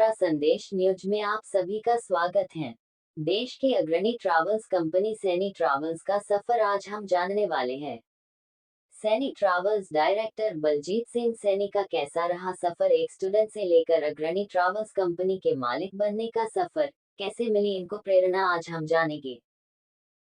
यात्रा संदेश न्यूज में आप सभी का स्वागत है। देश के अग्रणी ट्रैवल्स कंपनी सैनी ट्रैवल्स का सफर आज हम जानने वाले हैं। सैनी ट्रैवल्स डायरेक्टर बलजीत सिंह सैनी का कैसा रहा सफर, एक स्टूडेंट से लेकर अग्रणी ट्रैवल्स कंपनी के मालिक बनने का सफर, कैसे मिली इनको प्रेरणा, आज हम जानेंगे।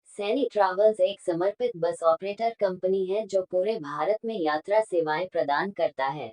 सैनी ट्रैवल्स एक समर्पित बस ऑपरेटर कंपनी है जो पूरे भारत में यात्रा सेवाएं प्रदान करता है।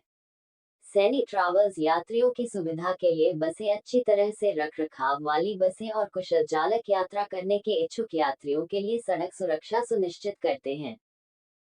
सैनी ट्रैवल्स यात्रियों की सुविधा के लिए बसें, अच्छी तरह से रखरखाव वाली बसें और कुशल चालक यात्रा करने के इच्छुक यात्रियों के लिए सड़क सुरक्षा सुनिश्चित करते हैं।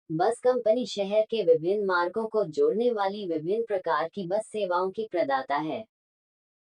बस कंपनी शहर के विभिन्न मार्गों को जोड़ने वाली विभिन्न प्रकार की बस सेवाओं की प्रदाता है।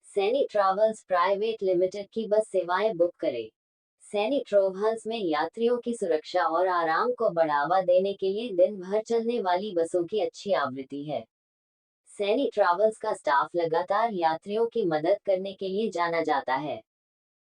सैनी ट्रैवल्स प्राइवेट लिमिटेड की बस सेवाएं बुक करें। सैनी ट्रैवल्स में यात्रियों की सुरक्षा और आराम को बढ़ावा देने के लिए दिन भर चलने वाली बसों की अच्छी आवृत्ति है। सैनी ट्रैवल्स का स्टाफ लगातार यात्रियों की मदद करने के लिए जाना जाता है।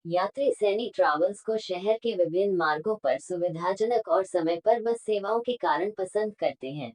यात्री सैनी ट्रैवल्स को शहर के विभिन्न मार्गों पर सुविधाजनक और समय पर बस सेवाओं के कारण पसंद करते हैं।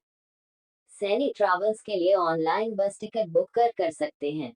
सैनी ट्रैवल्स के लिए ऑनलाइन बस टिकट बुक कर सकते हैं।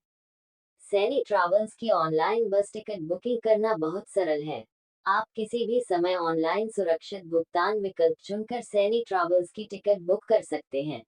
सैनी ट्रैवल्स की ऑनलाइन बस टिकट बुकिंग करना बहुत सरल है। आप किसी भी समय ऑनलाइन सुरक्षित भुगतान विकल्प चुनकर सैनी ट्रैवल्स की टिकट बुक कर सकते हैं।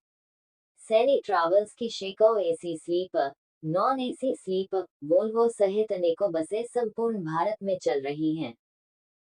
सैनी ट्रैवल्स की शेको AC sleeper, non AC sleeper, Volvo सहित अनेकों बसें संपूर्ण भारत में चल रही हैं,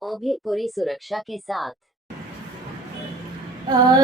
वो भी पूरी सुरक्षा के साथ।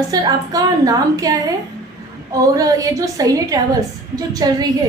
सर आपका नाम क्या है और ये जो सैनी ट्रैवल्स जो चल रही है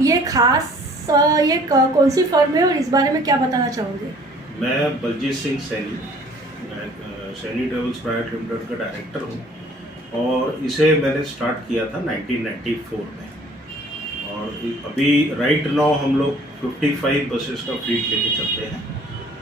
ये कौन सी फर्म है और इस बारे में क्या बताना चाहोगे? मैं बलजीत सिंह सैनी, मैं सैनी ट्रैवल्स प्राइवेट लिमिटेड का डायरेक्टर हूँ और इसे मैंने स्टार्ट किया था 1994 में और अभी राइट नाउ हम लोग 55 बसेस का फ्लीट लेके चलते हैं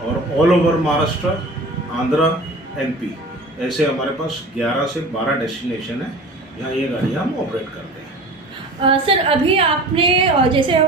और all over Maharashtra, Andhra, MP ऐसे हमारे पास 11 से 12 डेस्टिनेशन है जहाँ ये गाड़ियाँ हम ऑपरेट करते हैं। सर अभी आपने जैसे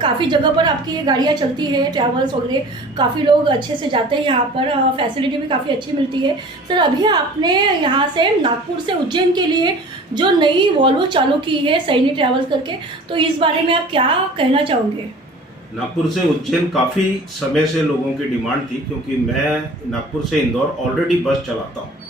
काफ़ी जगह पर आपकी ये गाड़ियाँ चलती है ट्रैवल्स वगैरह, काफ़ी लोग अच्छे से जाते हैं यहाँ पर, फैसिलिटी भी काफ़ी अच्छी मिलती है। सर अभी आपने यहाँ से नागपुर से उज्जैन के लिए जो नई वॉल्वो चालू की है सैनी ट्रैवल्स करके, तो इस बारे में आप क्या कहना चाहोगे? नागपुर से उज्जैन काफ़ी समय से लोगों की डिमांड थी क्योंकि मैं नागपुर से इंदौर ऑलरेडी बस चलाता हूँ,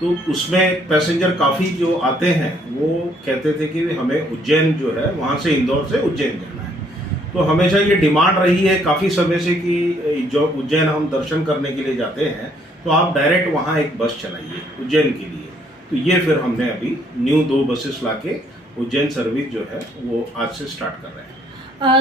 तो उसमें पैसेंजर काफ़ी जो आते हैं वो कहते थे कि हमें उज्जैन जो है वहाँ से इंदौर से उज्जैन जाना है। तो हमेशा ये डिमांड रही है काफ़ी समय से कि जो उज्जैन हम दर्शन करने के लिए जाते हैं तो आप डायरेक्ट वहाँ एक बस चलाइए उज्जैन के लिए। तो ये फिर हमने अभी न्यू 2 बसेस लाके उज्जैन सर्विस जो है वो आज से स्टार्ट कर रहे हैं।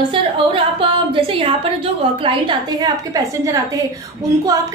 सर और आप जैसे यहाँ पर जो क्लाइंट आते हैं, आपके पैसेंजर आते हैं, उनको आप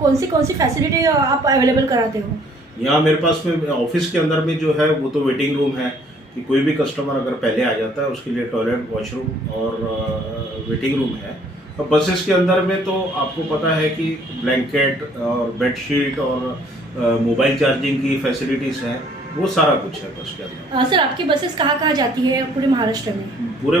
कौन सी फैसिलिटी आप अवेलेबल कराते हो? यहाँ मेरे पास में ऑफिस के अंदर में जो है वो तो वेटिंग रूम है कि कोई भी कस्टमर अगर पहले आ जाता है उसके लिए टॉयलेट, वॉशरूम और वेटिंग रूम है। और बसेस के अंदर में तो आपको पता है कि ब्लैंकेट और बेडशीट और मोबाइल चार्जिंग की फैसिलिटीज़ हैं, वो सारा कुछ है बस के अंदर। सर आपकी बसेस कहाँ जाती है पूरे महाराष्ट्र में? पूरे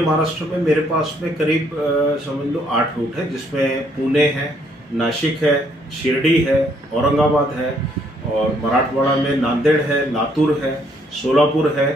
महाराष्ट्र में मेरे पास में करीब समझ लो 8 रूट है, जिसमें पुणे है, नासिक है, शिरडी है, औरंगाबाद है और मराठवाड़ा में नांदेड़ है, लातूर है, सोलापुर है,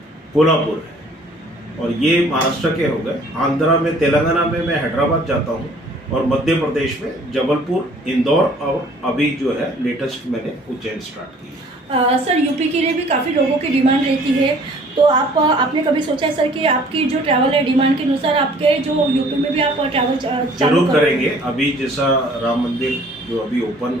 कोल्हापुर है और ये महाराष्ट्र के हो गए। आंध्रा में, तेलंगाना में मैं हैदराबाद जाता हूँ और मध्य प्रदेश में जबलपुर, इंदौर और अभी जो है लेटेस्ट मैंने उज्जैन स्टार्ट की है। सर यूपी के लिए भी काफ़ी लोगों की डिमांड रहती है, तो आपने कभी सोचा है सर कि आपकी जो ट्रैवल है डिमांड के अनुसार आपके जो यूपी में भी आप ट्रैवल जरूर करेंगे। अभी जैसा राम मंदिर जो अभी ओपन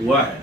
हुआ है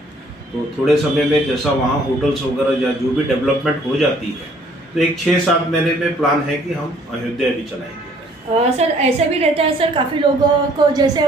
तो थोड़े समय में जैसा वहाँ होटल्स वगैरह या जो भी डेवलपमेंट हो जाती है तो एक 6-7 महीने में प्लान है कि हम अयोध्या भी चलाएंगे। सर ऐसा भी रहता है सर, काफ़ी लोगों को जैसे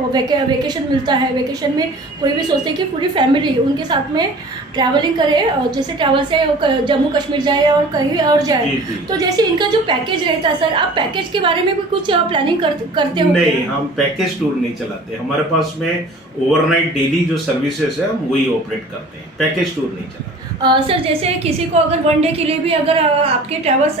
वेकेशन मिलता है, वेकेशन में कोई भी सोचते हैं कि पूरी फैमिली उनके साथ में ट्रैवलिंग करे और जैसे ट्रैवल से जम्मू कश्मीर जाए और कहीं और जाए, तो जैसे इनका जो पैकेज रहता है सर, आप पैकेज के बारे में भी कुछ प्लानिंग करते हो? नहीं, हम पैकेज टूर नहीं चलाते। हमारे पास में ओवरनाइट डेली जो सर्विसेज है हम वही ऑपरेट करते हैं, पैकेज टूर नहीं चलाते। सर जैसे किसी को अगर 1 डे के लिए भी अगर आपके ट्रैवल्स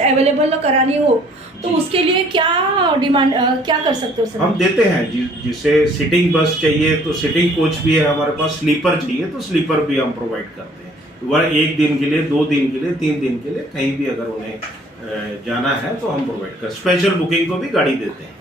अवेलेबल करानी हो तो उसके लिए क्या कर सकते हो सर? हम देते हैं, जिसे सिटिंग बस चाहिए तो सिटिंग कोच भी है हमारे पास, स्लीपर चाहिए तो स्लीपर भी हम प्रोवाइड करते हैं। वह 1 दिन के लिए, 2 दिन के लिए, 3 दिन के लिए कहीं भी अगर उन्हें जाना है तो हम प्रोवाइड कर, स्पेशल बुकिंग को भी गाड़ी देते हैं।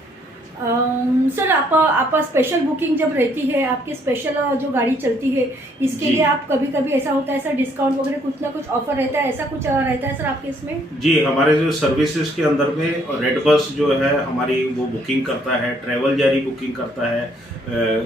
सर आप स्पेशल बुकिंग जब रहती है, आपकी स्पेशल जो गाड़ी चलती है, इसके जी। लिए आप कभी कभी ऐसा होता है सर, डिस्काउंट वगैरह कुछ ना कुछ ऑफर रहता है, ऐसा कुछ रहता है सर आपके इसमें? जी, हमारे जो सर्विसेज के अंदर में रेड बस जो है हमारी वो बुकिंग करता है, ट्रैवल जारी बुकिंग करता है,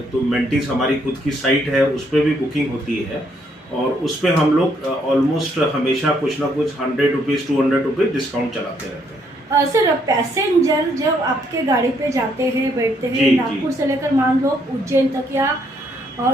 तो मेंटिस हमारी खुद की साइट है उस पर भी बुकिंग होती है और उस पर हम लोग ऑलमोस्ट हमेशा कुछ ना कुछ 100 रुपीज़ 200 रुपीज़ डिस्काउंट चलाते रहते हैं। सर पैसेंजर जब आपके गाड़ी पे जाते हैं, बैठते हैं, जी, नागपुर जी। से लेकर मान लो उज्जैन तक या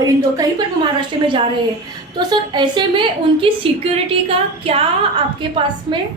इंदौर कहीं पर भी महाराष्ट्र में जा रहे हैं, तो सर ऐसे में उनकी सिक्योरिटी का क्या आपके पास में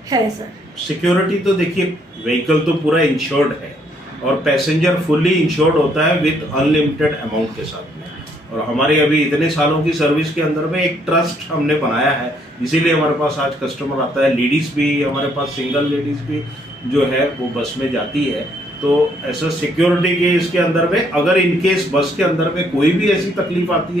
है सर? सिक्योरिटी तो देखिए, व्हीकल तो पूरा इंश्योर्ड है और पैसेंजर फुल्ली इंश्योर्ड होता है विद अनलिमिटेड अमाउंट के साथ में। और हमारे अभी इतने सालों की सर्विस के अंदर में एक ट्रस्ट हमने बनाया है, इसीलिए हमारे पास आज कस्टमर आता है। लेडीज़ भी हमारे पास, सिंगल लेडीज़ भी जो है वो बस में जाती है। तो ऐसा सिक्योरिटी के इसके अंदर में अगर इन केस बस के अंदर में कोई भी ऐसी तकलीफ आती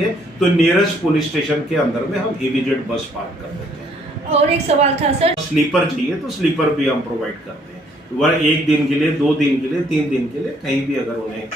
है तो नियरेस्ट पुलिस स्टेशन के अंदर में हम इमीडिएट बस पार्क कर देते हैं। और एक सवाल था सर, स्लीपर चाहिए तो स्लीपर भी हम प्रोवाइड करते हैं। वह 1 दिन के लिए, 2 दिन के लिए, 3 दिन के लिए कहीं भी अगर उन्हें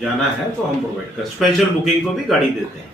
जाना है तो हम प्रोवाइड कर, स्पेशल बुकिंग को भी गाड़ी देते हैं।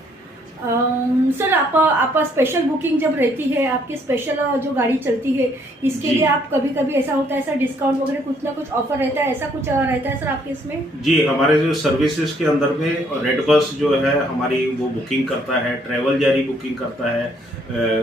सर आप स्पेशल बुकिंग जब रहती है, आपकी स्पेशल जो गाड़ी चलती है, इसके जी। लिए आप कभी कभी ऐसा होता है सर, डिस्काउंट वगैरह कुछ ना कुछ ऑफर रहता है, ऐसा कुछ रहता है सर आपके इसमें? जी, हमारे जो सर्विसेज के अंदर में रेड बस जो है हमारी वो बुकिंग करता है, ट्रैवल जारी बुकिंग करता है,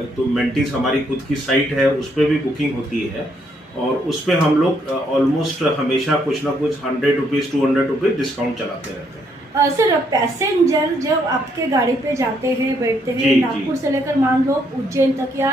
तो मेंटिस हमारी खुद की साइट है उस पर भी बुकिंग होती है और उस पर हम लोग ऑलमोस्ट हमेशा कुछ ना कुछ 100 रुपीज़ 200 रुपीज़ डिस्काउंट चलाते रहते हैं। सर पैसेंजर जब आपके गाड़ी पे जाते हैं, बैठते हैं, जी, जी। नागपुर से लेकर मान लो उज्जैन तक या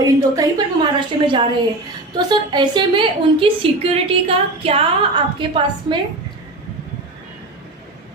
इंदौर कहीं पर भी महाराष्ट्र में जा रहे हैं, तो सर ऐसे में उनकी सिक्योरिटी का क्या आपके पास में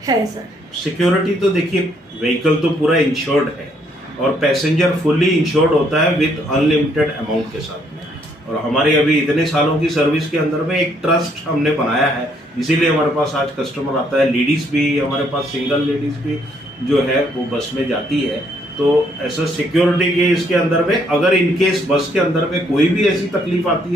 है सर? सिक्योरिटी तो देखिए, व्हीकल तो पूरा इंश्योर्ड है और पैसेंजर फुल्ली इंश्योर्ड होता है विद अनलिमिटेड अमाउंट के साथ में। और हमारे अभी इतने सालों की सर्विस के अंदर में एक ट्रस्ट हमने बनाया है, इसीलिए हमारे पास आज कस्टमर आता है। लेडीज़ भी हमारे पास, सिंगल लेडीज़ भी जो है वो बस में जाती है। तो ऐसा सिक्योरिटी के इसके अंदर में अगर इन केस बस के अंदर में कोई भी ऐसी तकलीफ आती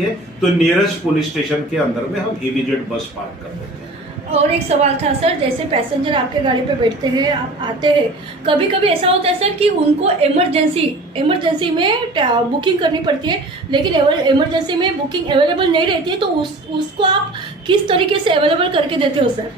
है तो नियरेस्ट पुलिस स्टेशन के अंदर में हम इमीडिएट बस पार्क कर देते हैं। और एक सवाल था सर, जैसे पैसेंजर आपके गाड़ी पे बैठते हैं, आप आते हैं, कभी कभी ऐसा होता है सर कि उनको इमरजेंसी में बुकिंग करनी पड़ती है, लेकिन इमरजेंसी में बुकिंग अवेलेबल नहीं रहती है, तो उसको आप किस तरीके से अवेलेबल करके देते हो सर?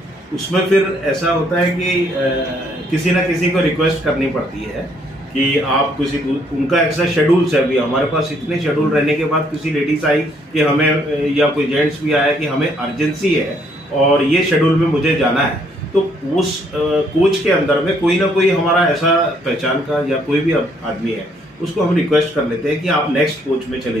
उसमें फिर ऐसा होता है कि किसी ना किसी को रिक्वेस्ट करनी पड़ती है कि आप किसी, उनका एक्स्ट्रा शेड्यूल्स है। अभी हमारे पास इतने शेड्यूल रहने के बाद किसी लेडीज आई कि हमें, या कोई जेंट्स भी आया कि हमें अर्जेंसी है और ये शेड्यूल में मुझे जाना है, तो उस कोच के अंदर में कोई ना कोई हमारा ऐसा पहचान का या कोई भी आदमी है, उसको हम रिक्वेस्ट कर लेते हैं कि आप नेक्स्ट कोच में चले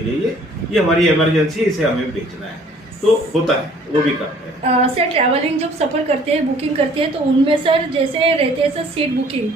जाइए, ये हमारी इमरजेंसी है, इसे हमें भेजना है। तो होता है, वो भी करते हैं। सर ट्रैवलिंग जब सफ़र करते हैं, बुकिंग करते हैं, तो उनमें सर जैसे रहते हैं सर सीट बुकिंग,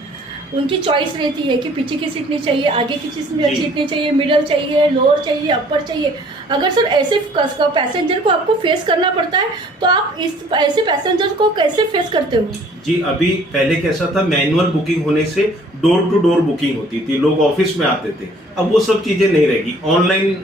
उनकी चॉइस रहती है कि पीछे की सीट नहीं चाहिए, आगे की सीट नहीं चाहिए, मिडल चाहिए, लोअर चाहिए, अपर चाहिए। अगर सर ऐसे पैसेंजर को आपको फेस करना पड़ता है, तो आप ऐसे पैसेंजर को कैसे फेस करते हो? जी, अभी पहले कैसा था, मैनुअल बुकिंग होने से डोर टू डोर बुकिंग होती थी, लोग ऑफिस में आते थे। अब वो सब चीजें नहीं रहेगी, ऑनलाइन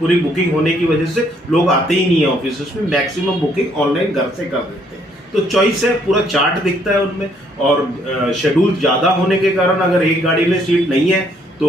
पूरी बुकिंग होने की वजह से लोग आते ही नहीं है ऑफिस में, मैक्सिमम बुकिंग ऑनलाइन घर से कर देते हैं। तो चॉइस है, पूरा चार्ट दिखता है उनमें, और शेड्यूल ज़्यादा होने के कारण अगर एक गाड़ी में सीट नहीं है तो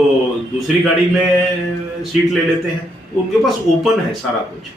दूसरी गाड़ी में सीट ले लेते हैं। उनके पास ओपन है सारा कुछ।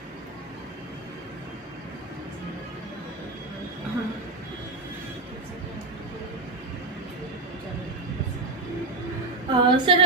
सर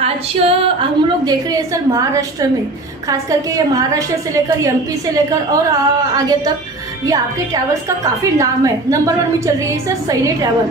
आज हम लोग देख रहे हैं सर, महाराष्ट्र में खास करके, ये महाराष्ट्र से लेकर एमपी से लेकर और आगे तक ये आपके ट्रैवल्स का काफ़ी नाम है, नंबर 1 में चल रही है सर सैनी ट्रैवल।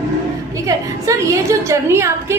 ठीक है सर, ये जो जर्नी आपके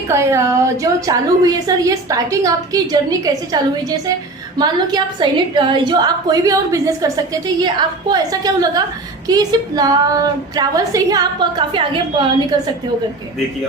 जो चालू हुई है सर, ये स्टार्टिंग आपकी जर्नी कैसे चालू हुई? जैसे मान लो कि आप सैनी, जो आप कोई भी और बिजनेस कर सकते थे, ये आपको ऐसा क्यों लगा कि सिर्फ ट्रैवल से ही आप काफ़ी आगे निकल सकते हो करके? देखिए,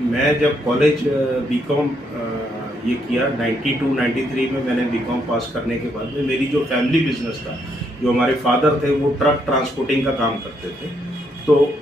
मैं जब कॉलेज बीकॉम ये किया 92-93 में, मैंने बीकॉम पास करने के बाद में मेरी जो फैमिली बिजनेस था, जो हमारे फादर थे वो ट्रक ट्रांसपोर्टिंग का काम करते थे, तो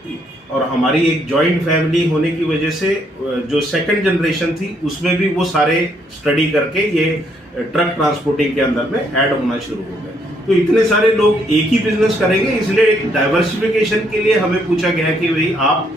और हमारी एक जॉइंट फैमिली होने की वजह से जो सेकंड जनरेशन थी उसमें भी वो सारे स्टडी करके ये ट्रक ट्रांसपोर्टिंग के अंदर में ऐड होना शुरू हो गए। तो इतने सारे लोग एक ही बिजनेस करेंगे, इसलिए एक डाइवर्सिफिकेशन के लिए हमें पूछा गया कि भाई आप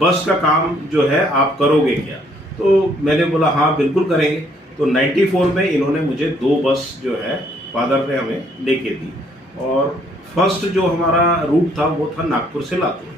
बस का काम जो है आप करोगे क्या। तो मैंने बोला हाँ बिल्कुल करेंगे। तो 94 में इन्होंने मुझे 2 बस जो है फादर ने हमें लेके दी, और फर्स्ट जो हमारा रूट था वो था नागपुर से लातूर।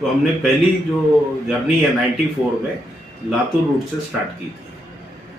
तो हमने पहली जो जर्नी है 94 में लातूर रूट से स्टार्ट की थी।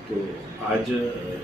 तो आज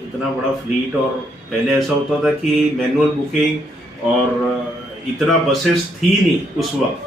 इतना बड़ा फ्लीट, और पहले ऐसा होता था कि मैनुअल बुकिंग और इतना बसेस थी नहीं उस वक्त।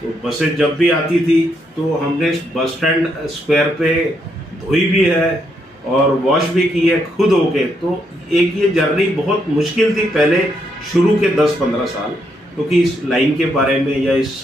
तो बसेस जब भी आती थी तो हमने बस स्टैंड स्क्वायर पे धोई भी है और वॉश भी की है खुद होके। तो एक ये जर्नी बहुत मुश्किल थी पहले शुरू के 10-15 साल, क्योंकि इस लाइन के बारे में या इस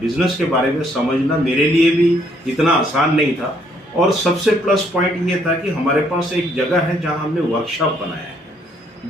बिजनेस के बारे में समझना मेरे लिए भी इतना आसान नहीं था। और सबसे प्लस पॉइंट ये था कि हमारे पास एक जगह है जहां हमने वर्कशॉप बनाया है,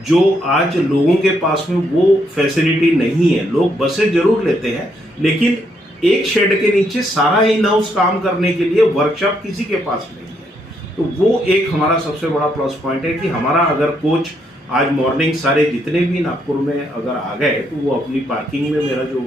जो आज लोगों के पास में वो फैसिलिटी नहीं है। लोग बसें जरूर लेते हैं, लेकिन एक शेड के नीचे सारा इन हाउस काम करने के लिए वर्कशॉप किसी के पास नहीं है। तो वो एक हमारा सबसे बड़ा प्लस पॉइंट है कि हमारा अगर कोच आज मॉर्निंग सारे जितने भी नागपुर में अगर आ गए तो वो अपनी पार्किंग में मेरा जो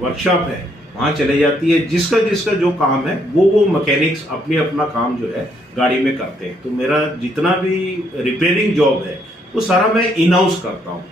वर्कशॉप है वहाँ चले जाती है। जिसका जिसका जो काम है वो मैकेनिक्स अपनी अपना काम जो है गाड़ी में करते हैं। तो मेरा जितना भी रिपेयरिंग जॉब है वो सारा मैं इन हाउस करता हूँ।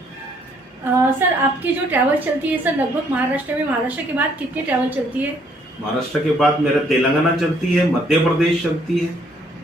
सर आपकी जो ट्रैवल चलती है सर लगभग महाराष्ट्र में, महाराष्ट्र के बाद कितनी ट्रैवल चलती है? महाराष्ट्र के बाद मेरा तेलंगाना चलती है, मध्य प्रदेश चलती है,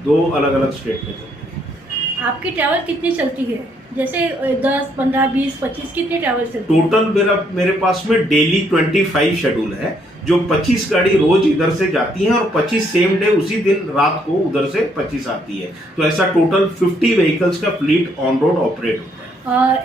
2 अलग अलग स्टेट में चलती है। आपकी ट्रैवल कितनी चलती है? जैसे 10, 15, 20, 25 कितनी ट्रैवल चलती है? टोटल मेरे पास में डेली 25 शेड्यूल है, जो 25 गाड़ी रोज इधर से जाती है और 25 सेम डे उसी दिन रात को उधर से 25 आती है। तो ऐसा टोटल 50 व्हीकल्स का फ्लीट ऑन रोड ऑपरेट होता है।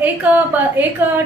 एक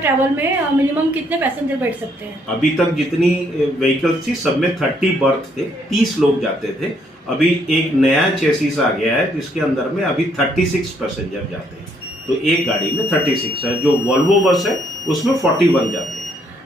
ट्रैवल में मिनिमम कितने पैसेंजर बैठ सकते हैं? अभी तक जितनी व्हीकल्स थी सब में 30 बर्थ थे, 30 लोग जाते थे। अभी एक नया चेसिस आ गया है जिसके अंदर में अभी 36 पैसेंजर जाते हैं। तो एक गाड़ी में 36 है। जो वॉल्वो बस है उसमें 41 जाते हैं।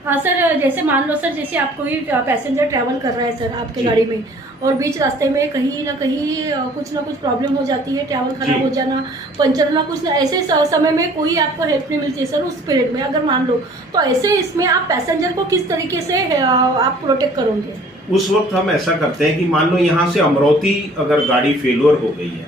हाँ सर, जैसे मान लो सर, जैसे आप कोई पैसेंजर ट्रैवल कर रहा है सर आपके गाड़ी में, और बीच रास्ते में कहीं ना कुछ प्रॉब्लम हो जाती है, ट्रैवल खराब हो जाना, पंचर ना कुछ ना, ऐसे समय में कोई आपको हेल्प नहीं मिलती है सर उस पीरियड में अगर मान लो, तो ऐसे इसमें आप पैसेंजर को किस तरीके से आप प्रोटेक्ट करोगे? उस वक्त हम ऐसा करते हैं कि मान लो यहाँ से अमरावती अगर गाड़ी फेलियर हो गई है,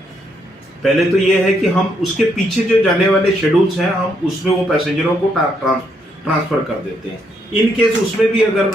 पहले तो ये है कि हम उसके पीछे जो जाने वाले शेड्यूल्स हैं हम उसमें वो पैसेंजरों को ट्रांसफर कर देते हैं। इन केस उसमें भी अगर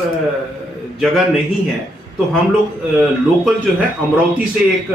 जगह नहीं है तो हम लोग लोकल जो है अमरावती से एक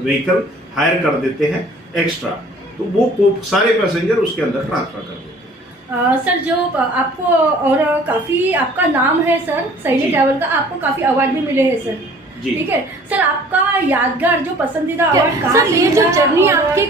व्हीकल हायर कर देते हैं एक्स्ट्रा, तो वो सारे पैसेंजर उसके अंदर ट्रांसफर कर देते हैं। सर जो आपको, और काफी आपका नाम है सर सैनी ट्रैवल का, आपको काफी अवार्ड भी मिले हैं सर, ठीक है सर। आपका यादगार जो पसंदीदा अवार्ड सर, ये जो जर्नी आपकी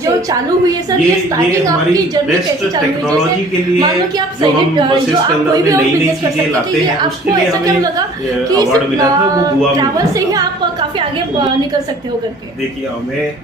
जो चालू हुई है सर, ये स्टार्टिंग आपकी जर्नी कैसे चालू हुई? टेक्नोलॉजी के लिए मान लो कि आप जो हम बसेस के अंदर में नई नई चीजें सकते लाते हैं हैं, उसके आपको लिए ऐसा क्या लगा हमें कि अवार्ड मिला था, वो गोवा में ट्रैवल से ही आप काफी आगे निकल सकते हो करके? देखिए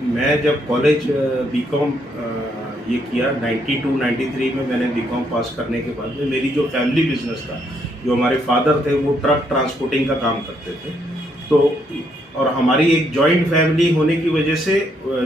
मैं जब कॉलेज बीकॉम ये किया 92-93 में, मैंने बीकॉम पास करने के बाद में मेरी जो फैमिली बिजनेस था, जो हमारे फादर थे वो ट्रक ट्रांसपोर्टिंग का काम करते थे। तो और हमारी एक जॉइंट फैमिली होने की वजह से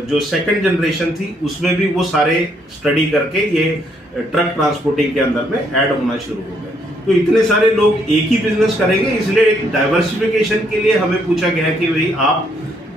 जो सेकंड जनरेशन थी उसमें भी वो सारे स्टडी करके ये ट्रक ट्रांसपोर्टिंग के अंदर में ऐड होना शुरू हो गए। तो इतने सारे लोग एक ही बिजनेस करेंगे, इसलिए एक डाइवर्सिफिकेशन के लिए हमें पूछा गया कि भाई आप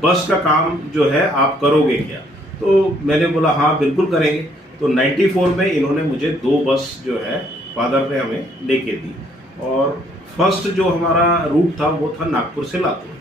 बस का काम जो है आप करोगे क्या। तो मैंने बोला हाँ बिल्कुल करेंगे। तो 94 में इन्होंने मुझे 2 बस जो है फादर ने हमें लेके दी, और फर्स्ट जो हमारा रूट था वो था नागपुर से लातूर।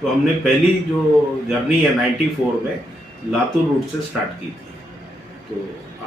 तो हमने पहली जो जर्नी है 94 में लातूर रूट से स्टार्ट की थी। तो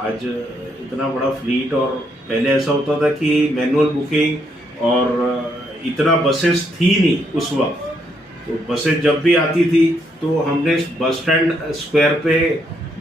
आज इतना बड़ा फ्लीट, और पहले ऐसा होता था कि मैनुअल बुकिंग और इतना बसेस थी नहीं उस वक्त। तो बसेस जब भी आती थी तो हमने बस स्टैंड स्क्वायर पे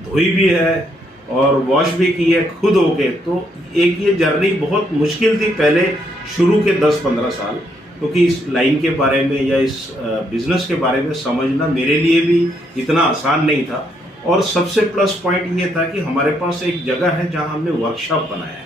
धोई भी है और वॉश भी की है खुद होके। तो एक ये जर्नी बहुत मुश्किल थी पहले शुरू के 10-15 साल, क्योंकि इस लाइन के बारे में या इस बिजनेस के बारे में समझना मेरे लिए भी इतना आसान नहीं था। और सबसे प्लस पॉइंट ये था कि हमारे पास एक जगह है जहां हमने वर्कशॉप बनाया है,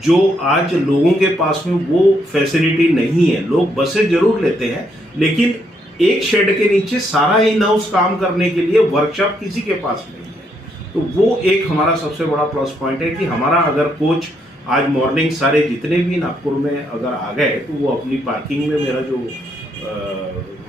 जो आज लोगों के पास में वो फैसिलिटी नहीं है। लोग बसें जरूर लेते हैं, लेकिन एक शेड के नीचे सारा इन हाउस काम करने के लिए वर्कशॉप किसी के पास नहीं है। तो वो एक हमारा सबसे बड़ा प्लस पॉइंट है कि हमारा अगर कोच आज मॉर्निंग सारे जितने भी नागपुर में अगर आ गए तो वो अपनी पार्किंग में मेरा जो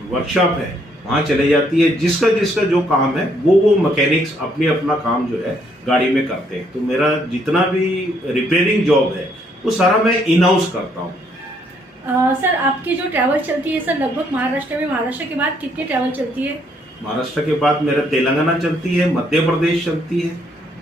वर्कशॉप है वहाँ चले जाती है। जिसका जिसका जो काम है वो मैकेनिक्स अपनी अपना काम जो है गाड़ी में करते हैं। तो मेरा जितना भी रिपेयरिंग जॉब है वो सारा मैं इन हाउस करता हूँ। सर आपकी जो ट्रैवल चलती है सर लगभग महाराष्ट्र में, महाराष्ट्र के बाद कितनी ट्रैवल चलती है? महाराष्ट्र के बाद मेरा तेलंगाना चलती है, मध्य प्रदेश चलती है,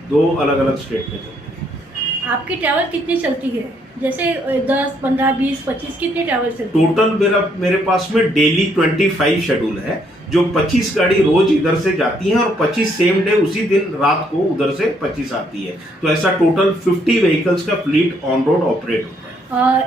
2 अलग अलग स्टेट में चलती है। आपकी ट्रैवल कितनी चलती है? जैसे 10, 15, 20, 25 कितनी ट्रैवल चलती है? टोटल मेरे पास में डेली 25 शेड्यूल है, जो 25 गाड़ी रोज इधर से जाती हैं और 25 सेम डे उसी दिन रात को उधर से 25 आती है। तो ऐसा टोटल 50 व्हीकल्स का फ्लीट ऑन रोड ऑपरेट होता है।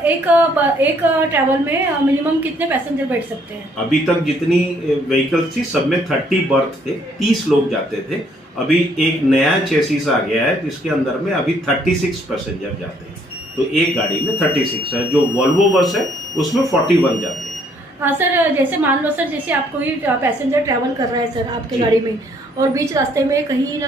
एक ट्रैवल में मिनिमम कितने पैसेंजर बैठ सकते हैं? अभी तक जितनी व्हीकल्स थी सब में 30 बर्थ थे, 30 लोग जाते थे। अभी एक नया चेसिस आ गया है जिसके अंदर में अभी 36 पैसेंजर जाते हैं। तो एक गाड़ी में 36 है। जो वॉल्वो बस है उसमें 41 जाते हैं। हाँ सर, जैसे मान लो सर, जैसे आप कोई पैसेंजर ट्रैवल कर रहा है सर आपके जी। गाड़ी में और बीच रास्ते में कहीं ना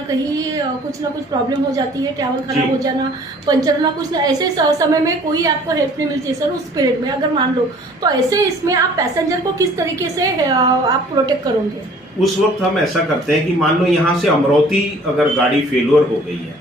कुछ प्रॉब्लम हो जाती है, ट्रैवल खराब जी। हो जाना, पंचर होना, कुछ ना, ऐसे समय में कोई आपको हेल्प नहीं मिलती है सर उस पीरियड में अगर मान लो, तो ऐसे इसमें आप पैसेंजर को किस तरीके से आप प्रोटेक्ट करोगे? उस वक्त हम ऐसा करते हैं कि मान लो यहाँ से अमरावती अगर गाड़ी फेलियर हो गई है,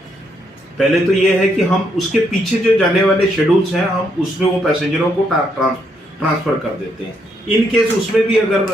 पहले तो ये है कि हम उसके पीछे जो जाने वाले शेड्यूल्स हैं हम उसमें वो पैसेंजरों को ट्रांसफर कर देते हैं। इन केस उसमें भी अगर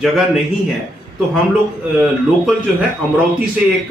जगह नहीं है तो हम लोग लोकल जो है अमरावती से एक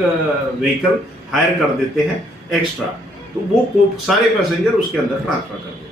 व्हीकल हायर कर देते हैं एक्स्ट्रा, तो वो सारे पैसेंजर उसके अंदर ट्रांसफर कर देते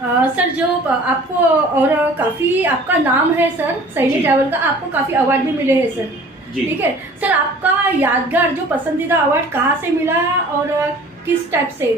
हैं। सर जो आपको और काफी आपका नाम है सर सैनी जी। ट्रैवल का, आपको काफी अवार्ड भी मिले हैं सर। जी। ठीक है सर, आपका यादगार जो पसंदीदा अवार्ड कहाँ से मिला और किस टाइप से?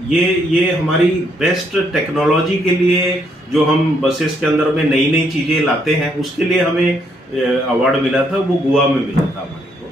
ये हमारी बेस्ट टेक्नोलॉजी के लिए जो हम बसेस के अंदर में नई नई चीज़ें लाते हैं उसके लिए हमें अवार्ड मिला था। वो गोवा में मिला था हमारे को।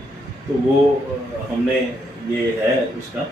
तो वो हमने ये है उसका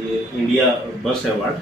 ये इंडिया बस अवार्ड,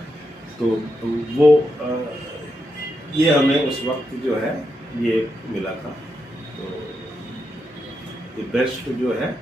तो वो ये हमें उस वक्त जो है ये मिला था। तो ये बेस्ट जो है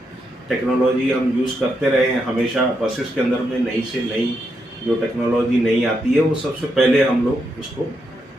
टेक्नोलॉजी हम यूज़ करते रहे हैं हमेशा। बसेस के अंदर में नई से नई जो टेक्नोलॉजी नई आती है वो सबसे पहले हम लोग उसको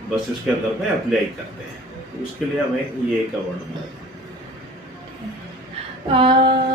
बसेस के अंदर में अप्लाई करते हैं। तो उसके लिए हमें ये एक अवार्ड मिला।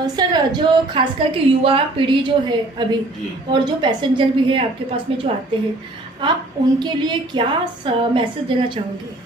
सर जो खास करके युवा पीढ़ी जो है अभी जी। और जो पैसेंजर भी है आपके पास में जो आते हैं, आप उनके लिए क्या मैसेज देना चाहोगे?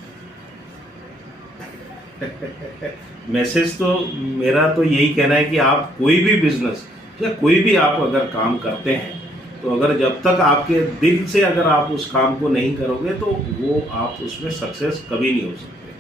मैसेज तो मेरा तो यही कहना है कि आप कोई भी बिजनेस या कोई भी आप अगर काम करते हैं तो अगर जब तक आपके दिल से अगर आप उस काम को नहीं करोगे तो वो आप उसमें सक्सेस कभी नहीं हो सकते,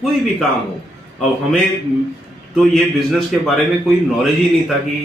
कोई भी काम हो। अब हमें तो ये बिजनेस के बारे में कोई नॉलेज ही नहीं था कि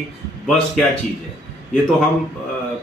बस क्या चीज़ है। ये तो हम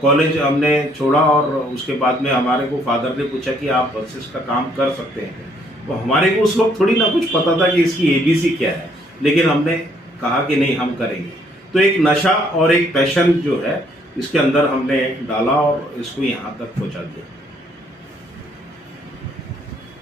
कॉलेज हमने छोड़ा और उसके बाद में हमारे को फादर ने पूछा कि आप बसेस का काम कर सकते हैं, तो हमारे को उस वक्त थोड़ी ना कुछ पता था कि इसकी ABC क्या है, लेकिन हमने कहा कि नहीं हम करेंगे। तो एक नशा और एक पैशन जो है इसके अंदर हमने डाला और इसको यहाँ तक पहुँचा दिया।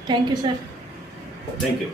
Thank you sir. Thank you.